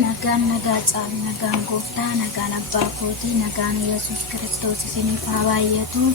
nagaan nagaa caal nagaan gooftaa nagaan abbaa kootii nagaan Yesuus Kiristoos isiniif haa baay'atu.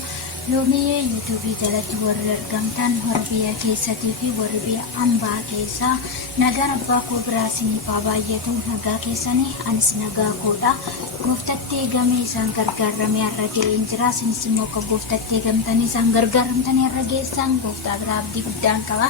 Loomii yuutuubii jalatti warri argamtan warri biyya keessatii fi warri biyya ambaa keessaa nagaan abbaa koo biraa isiniif haa baay'atu. Nagaa keessanii anis nagaa koodha. Gooftatti eegamee isaan gargaaramee har'a ga'een jira. Isinis immoo akka gooftatti eegamtanii isaan gargaaramtanii har'a geessan gooftaa biraa abdii guddaan qaba.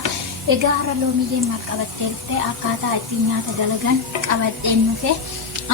Egaa har'a loomii maal qabattee dhufte akkaataa ittiin nyaata dalagan qabadheen dhufe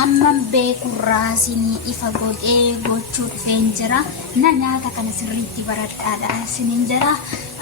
amman beekurraa isinii ifa godhee gochuu dhufeen jira. Na nyaata kana sirriitti baradhaadha isiniin jira.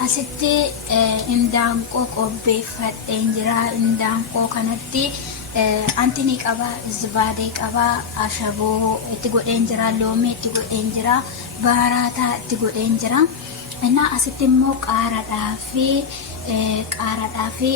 Asitti indaanqoo qopheeffadheen jira. Indaanqoo kanatti antini qaba, zbaadee qaba, ashaboo itti godheen jira, loomii itti godheen jira, baaraataa itti godheen jira. Innaa asitti immoo qaaradhaa fi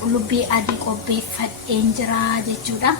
qullubbii adii qopheeffadheen jira jechuudha.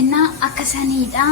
Innaa akkasaniidha.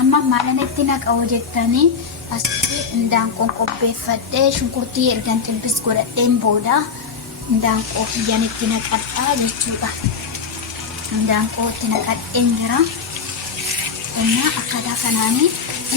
Amma maalanitti naqa'u jettanii asitti indaanqoon qopheeffadhee shunkurtii ergan xibbis godhadheen booda indaanqoo kiyyanitti naqadhaa jechuudha. Indaanqoo itti naqadheen jira. Innaa akkaataa kanaanii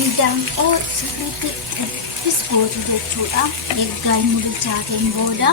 indaanqoo sirriitti xibbis gootu jechuudha. Eeggaa inni bilchaateen booda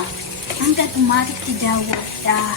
hanga dhumaatitti daawwadhaa.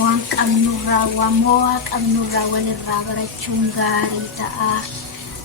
Waan qabnurraa waan mo'aa qabnurraa walirraa barachuun gaarii ta'a.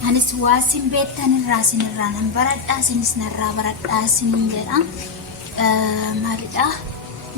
Anis waa isin beektanirraa isinirraa nan baradhaa, isinis narraa baradhaa isiniin jedha. Maalidha?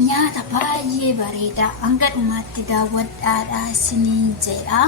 Nyaata baay'ee bareedaa hanga dhumaatti daawwadhaadha isiniin jedha.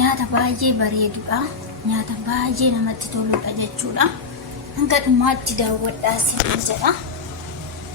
Nyaata baay'ee bareedudha. Nyaata baay'ee namatti toludha jechuudha. Hanga dhumaatti daawwadhaa isiniin jedha.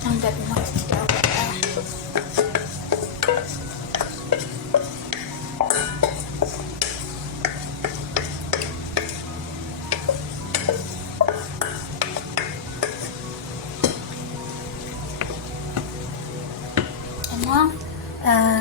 Hanga dhumaatti daawwadhaa.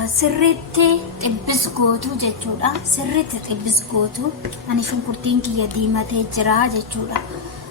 Sirriitti xibbis gootu jechuudha. Sirriitti xibbis gootu. Ani shunkurtiin kiyya diimatee jira jechuudha.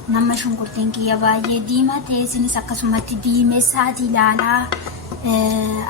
Nama shunkurtiin kiyya baay'ee diimatee isinis akkasumatti diimessaati ilaalaa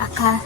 akka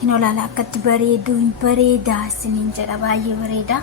hin olaala akkatti bareedu hin bareedaa isiniin jedha. Baay'ee bareeda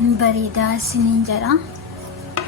hin bareedaa isiniin jedha.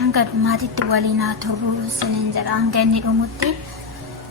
Hanga dhumaatitti waliin haa turru isiniin jedha. Hanga inni dhumutti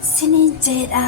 isiniin jedha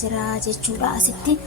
jira jechuudha. Asitti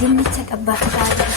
dinnicha qabbataa jira.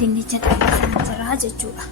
Dinnicha qabbataa jira jechuudha.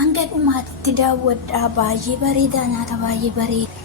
Hanga dhumaatitti daawwadhaa. Baay'ee bareedaa, nyaata baay'ee bareeda.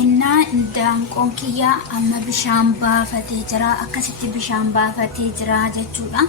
Innaa indaanqoon kiyyaa amma bishaan baafatee jira. Akkasitti bishaan baafatee jira jechuudha.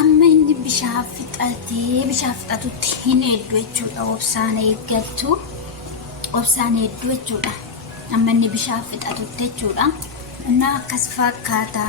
Amma inni bishaan fixatutti hin eeddu jechuudha. Obsaan eeggattu. Obsaan eeddu jechuudha. Amma inni bishaan fixatutti jechuudha. Innaa akkas fakkaata.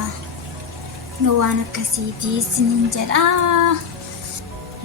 Nu waan akkasiitii isiniin jedha.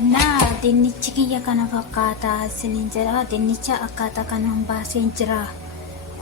Innaa dinnichi kiyya kana fakkaata isiniin jedha. Dinnicha akkaataa kanaan baaseen jira.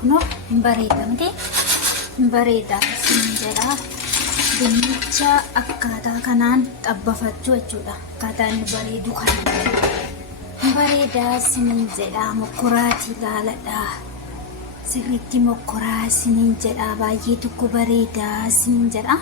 Kunoo hin bareeda miti? Hin bareeda isiniin jedha. Dinnicha akkaataa kanaan xabbafachuu jechuudha. Akkaataa inni bareedu kana. Hin bareeda isiniin jedha. Mokkoraatii ilaaladha. Sirriitti mokkoraa isiniin jedha. Baay'ee tokko bareedaa isiniin jedha.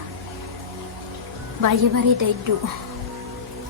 Baay'ee bareeda iddoo.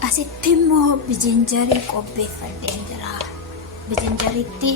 Asitti immoo bijinjarii qopheeffadheen jira. Bijinjariitti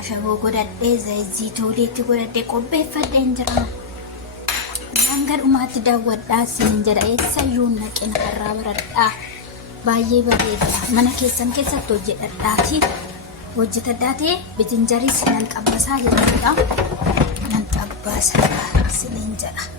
ashaboo godhadhee zayitooliitti godhadhee qopheeffadheen jira. Hanga dhumaatti daawwadhaa isiniin jedha. Eessayyuu naqina irraa baradhaa. Baay'ee bareeda. Mana keessan keessatti hojjedhadhaati. Hojjetadhaatee bijinjarii nan qabbasaa jechuudha. Nan qabbasaa isiniin jedha.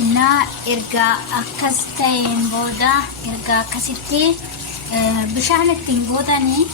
Innaa ergaa akkas ta'een booda ergaa akkasitti bishaan ittiin gootanii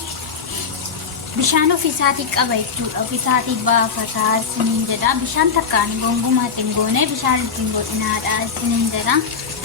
bishaan ofisaatii qaba jechuudha. Ofisaatii baafataa isiniin jedha. Bishaan takkaan gongumaa ittiin goone bishaan ittiin godhinaadha isiniin jedha.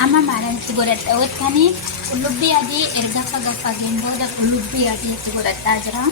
Amma maalan itti godhadha jettanii qullubbii adii erga fageen booda qullubbii adii itti godhadhaa jira.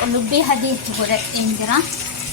Qullubbii adii itti godhadheen jira.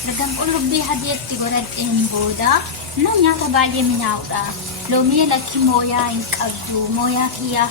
Ergan qullubbii adii itti godhadheen booda Na nyaata baay'ee mi'aawudha. Loomii lakki mooyaa hin qabdu. Mooyaa kiyyaa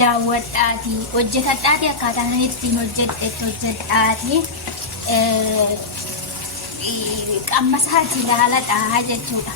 daawwadhaati. Hojjetadhaati akkaataan ittiin hojjedhaati. Qammasaati ilaaladha jechuudha.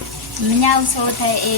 Mi'aawu soo ta'e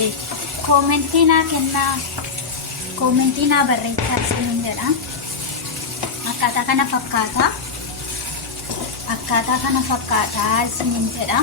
koomentii naa kennaa. Koomentii naa barreessaa isiniin jedha. Akkaataa kana fakkaata. Akkaataa kana fakkaata isiniin jedha.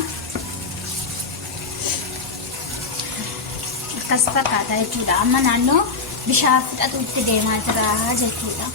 Akkas fakkaata jechuudha. Amma naannoo bishaan fixatutti deemaa jira jechuudha.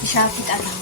Bishaan fixata.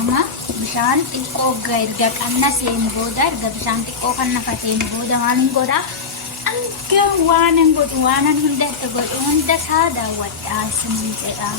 Amma bishaan xiqqoo erga qannaseen booda erga bishaan xiqqoo qannafateen booda maal hin godhaa? Hanga waan hin godhu waan hunda itti godhu hunda isaa daawwadhaa isiniin jedha.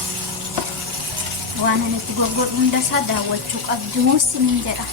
Waan itti godhu hunda isaa daawwachuu qabdu isiniin jedha.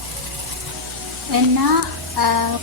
Innaa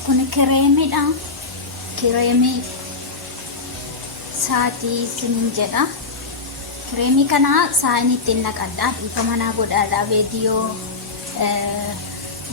kun kireemiidha. Kireemii saatii isiniin jedha. Kireemii kana saanii ittiin naqadhaa. Dhiifa manaa godhaadhaa viidiyoo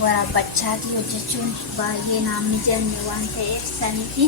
waraabbachaatii hojjechuun baay'ee naaf mijanne waan ta'eef sanitti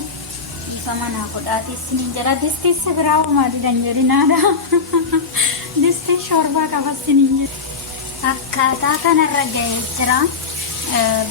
dhiifa manaa godhaatii isiniin jedha. Distii sibiraa uumaatiidhaan jedhinaadha. Distii shorbaa qaba isiniin jedha. Akkaataa kanarra ga'ee jira.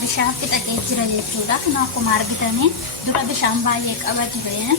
Bishaan fixatee jira jechuudha. Akkuma argitanii dura bishaan baay'ee qaba ture.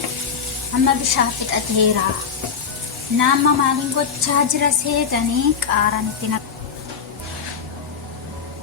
Amma bishaan fixateera. Naamma maaliin gochaa jira seetanii qaaraan itti naqu.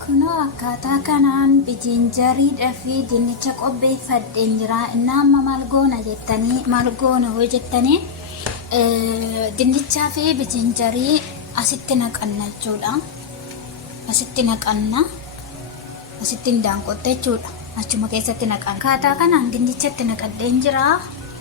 Kunoo akkaataa kanaan bijinjariidhaa fi dinnicha qopheeffadheen jira. Naamma maal goona jettanii maal goona hoo jettanii dinnichaa fi bijinjarii asitti naqanna jechuudha. Asitti naqanna. Asitti daanqotte jechuudha. Achuma keessatti naqanna. Akkaataa kanaan dinnichatti naqadheen jira.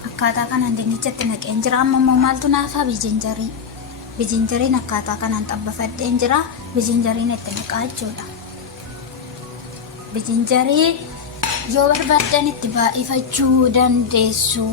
Akkaataa kanaan dinnichatti naqeen jira. Amma immoo maaltu naafa bijinjarii. Bijinjariin akkaataa kanaan xabbafadheen jira. Bijinjariin itti naqaa jechuudha. Bijinjarii yoo barbaadan itti baay'ifachuu dandeessu.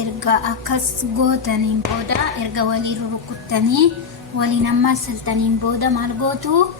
Erga akkas gootaniin booda erga walii rukuttanii waliin amma saltaniin booda maal gootu?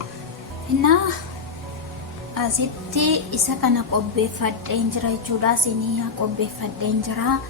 Asitti isa kana qopheeffadheen jira jechuudha. Siniyyaa qopheeffadheen jira.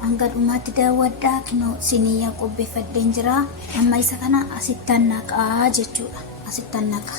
Hanga dhumaatti daawwadhaa. Kunoo siniyyaa qopheeffadheen jira. Amma isa kana asittan naqaa jechuudha. Asittan naqa.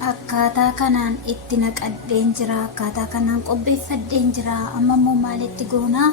Akkaataa kanaan itti naqadheen jira. Akkaataa kanaan qopheeffadheen jira. Amma immoo maalitti goonaa?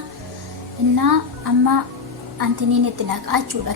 Amma antiniin itti naqaa jechuudha.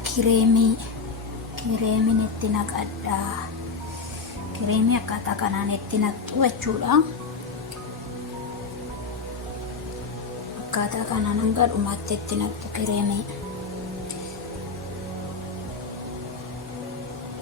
Kireemiin itti naqadhaa. Kireemii akkaataa kanaan itti naqxu jechuudha. Akkaataa kanaan hanga dhumaatti itti naqxu kireemii.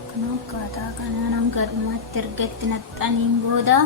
Kun akkaataa kanaan hanga dhumaatti erga itti naqxaniin booda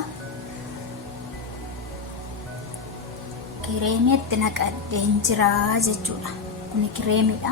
kireemii itti naqadheen jira jechuudha. Kun kireemiidha.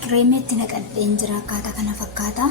Kireemii itti naqadheen jira akkaataa kana fakkaata.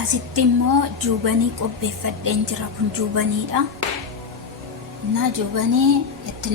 Asitti immoo juubanii qopheeffadheen jira. Kun juubaniidha. Juubanii itti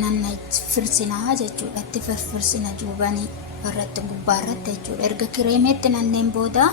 firsinaa jechuudha. Itti firfirsina juubanii irratti gubbaarratti jechuudha. Erga kireemii itti nanneen booda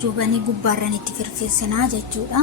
juubanii gubbaarran itti firfirsinaa jechuudha.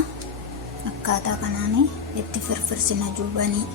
Akkaataa kanaan itti firfirsina juubanii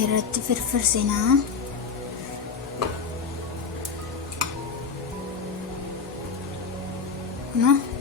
irratti firfirsinaa.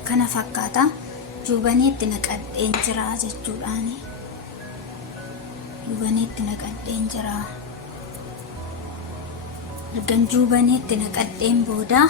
Kana fakkaata. Juubanii itti naqadheen jira jechuudhaan. Juubanii itti naqadheen jira. Ergan juubanii itti naqadheen booda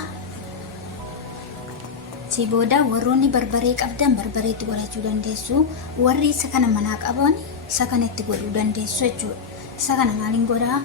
warroonni barbaree qabdan barbaree itti godhachuu dandeessu. Warri isa kana manaa qaban isa kana itti godhuu dandeessu jechuudha. Isa kana maaliin godhaa?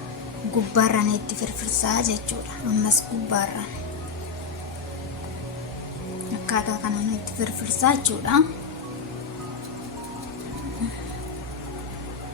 Gubbaarraan itti firfirsaa jechuudha. Ammas gubbaarraan. Akkaataa kanaan itti firfirsaa jechuudha.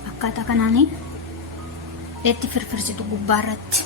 Akkaataa kanaan itti firfirsitu gubbaarratti.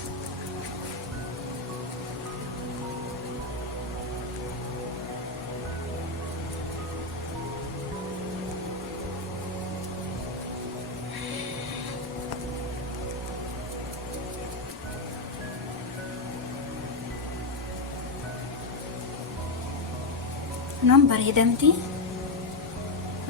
kunoon bareedamti.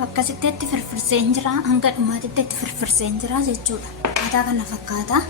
Akkasitti itti firfirseen jira, hanga dhumaatitti itti firfirseen jira jechuudha. Akkaataa kana fakkaata.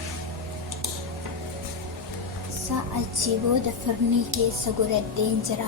Achii booda firni keessa godhadheen jira,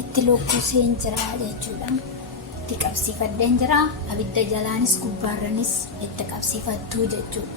itti lokkuseen jira jechuudha. Itti qabsiifadheen jira, abidda jalaanis gubbaarranis itti qabsiifattuu jechuudha.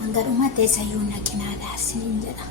Hanga dhumaatti eessayyuu naqinaadha isiniin jedha.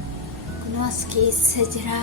Kunoo as keessa jira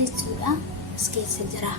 jechuudha. As keessa jira.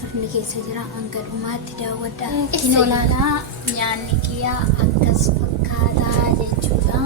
Firni keessa jira, hanga dhumaatti daawwadhaa. Isin olaalaa nyaanni kiyyaa akkas fakkaataa jechuudha.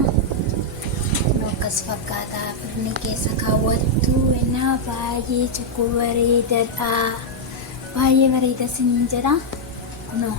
Akkas fakkaataa firni keessa kaawwattu innaa baay'ee tokko bareedadha. Baay'ee bareeda isiniin jedha. Kunoo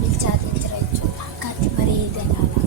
bilchaatee jira jechuudha. Akkaatti bareedanaadha.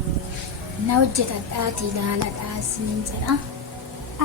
Innaa hojjetadhaati ilaaladhaa isiniin jedha.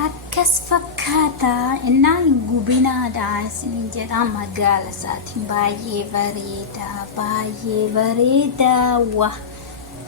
Akkas fakkaataa innaa hin gubinaadha isiniin jedha. Magaala isaatiin baay'ee bareeda, baay'ee bareeda. Waa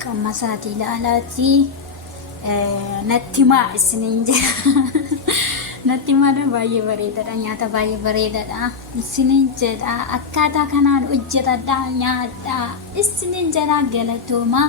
qamma isaatii ilaalaati. Natti maa isiniin jedha. Natti maadha baay'ee bareedadha, nyaata baay'ee bareedadha isiniin jedha. Akkaataa kanaan hojjetadha nyaadha isiniin jedha. Galatooma.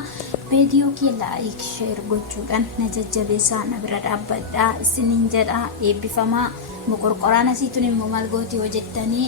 Viidiyoo kee laayik sheer gochuudhaan na jajjabeessaa, na bira dhaabbadha isiniin jedha. Eebbifamaa. Moqorqoraan asiituun immoo maal gooti yoo jettanii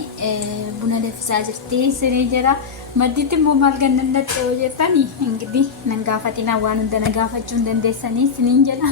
buna danfisaa jirti isiniin jedha. Maddiitti immoo maal gannannatte yoo jettanii ingidihi nan gaafatina, waan hunda na gaafachuu hin dandeessanii isiniin jedha.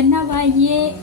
Innaa baay'ee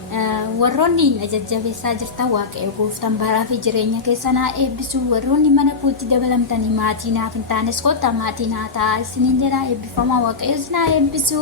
warroonni na jajjabeessaa jirtan Waaqayyo gooftaan baraa fi jireenya keessan haa eebbisu. Warroonni mana kootti dabalamtanii maatii naaf hin taanes kottaa maatii naa ta'a isiniin jedha. Eebbifamaa Waaqayyo isin haa eebbisu.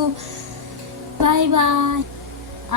Baay baay.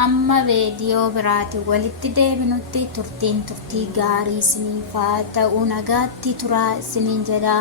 Amma viidiyoo biraati walitti deebinutti turtii gaarii isiniif haa ta'u. Nagaatti turaa isiniin jedha.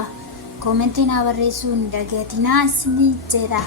Koomentii naa barreessuu hin dagatinaa isiniin jedha.